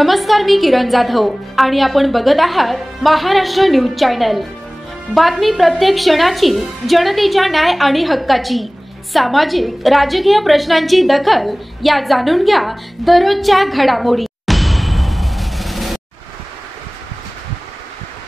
नमस्कार, मी किरण जाधव आणि आपण बघत आहात महाराष्ट्र न्यूज चॅनल। बातमी प्रत्येक क्षणाची, जनतेच्या न्याय आणि हक्काची, सामाजिक राजकीय प्रश्नांची दखल या जाणून घ्या दररोजच्या घडामोडी।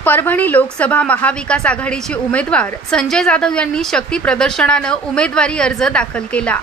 परभणी लोकसभा महाविकास आघाडीचे उमेदवार संजय जाधव यांनी शक्ती प्रदर्शनाने उमेदवारी अर्ज दाखल केला।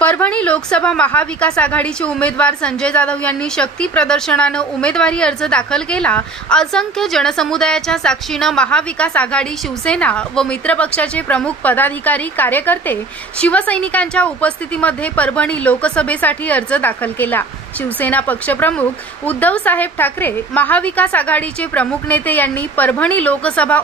परभणी लोकसभा महाविकास आघाडीचे उमेदवार संजय जाधव यांनी शक्ती प्रदर्शनाने उमेदवारी अर्ज दाखल केला। असंख्य जनसमुदायाच्या साक्षीने महाविकास आघाडी, शिवसेना व मित्रपक्षाचे प्रमुख पदाधिकारी, कार्यकर्ते, शिवसैनिकांच्या उपस्थितीमध्ये परभणी लोकसभेसाठी अर्ज दाखल केला। शिवसेना पक्षप्रमुख उद्धव साहेब ठाकरे, महाविकास आघाडीचे प्रमुख नेते यांनी परभणी लोकसभा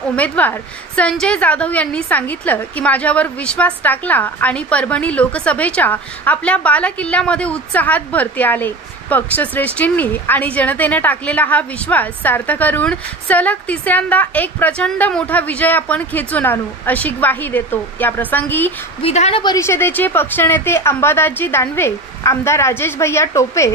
उमेदवार संजय जाधव यांनी सांगितलं की माझ्यावर विश्वास टाकला आणि परभणी लोकसभेच्या आपल्या बालेकिल्ल्यामध्ये उत्साहात भरती आले। पक्षश्रेष्ठींनी आणि जनतेने टाकलेला हा विश्वास सार्थ करून सलग तिसऱ्यांदा एक प्रचंड मोठा विजय आपण खेचून आणू अशी ग्वाही देतो। या प्रसंगी विधान परिषदेचे पक्षनेते अंबादासजी दानवे, आमदार राजेश भैया टोपे,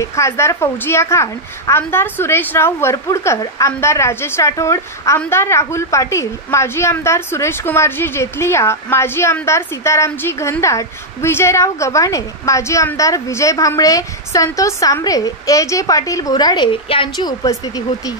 खासदार फौजिया खान, आमदार सुरेशराव वरपुडकर, आमदार राजेश राठोड, आमदार राहुल पाटील, माजी आमदार सुरेश कुमारजी जेतलिया, माजी आमदार सीतारामजी घनदाट, विजयराव गव्हाणे, माजी आमदार विजय भांबळे, संतोष सांबरे, ए जे पाटील बोराडे यांची उपस्थिती होती।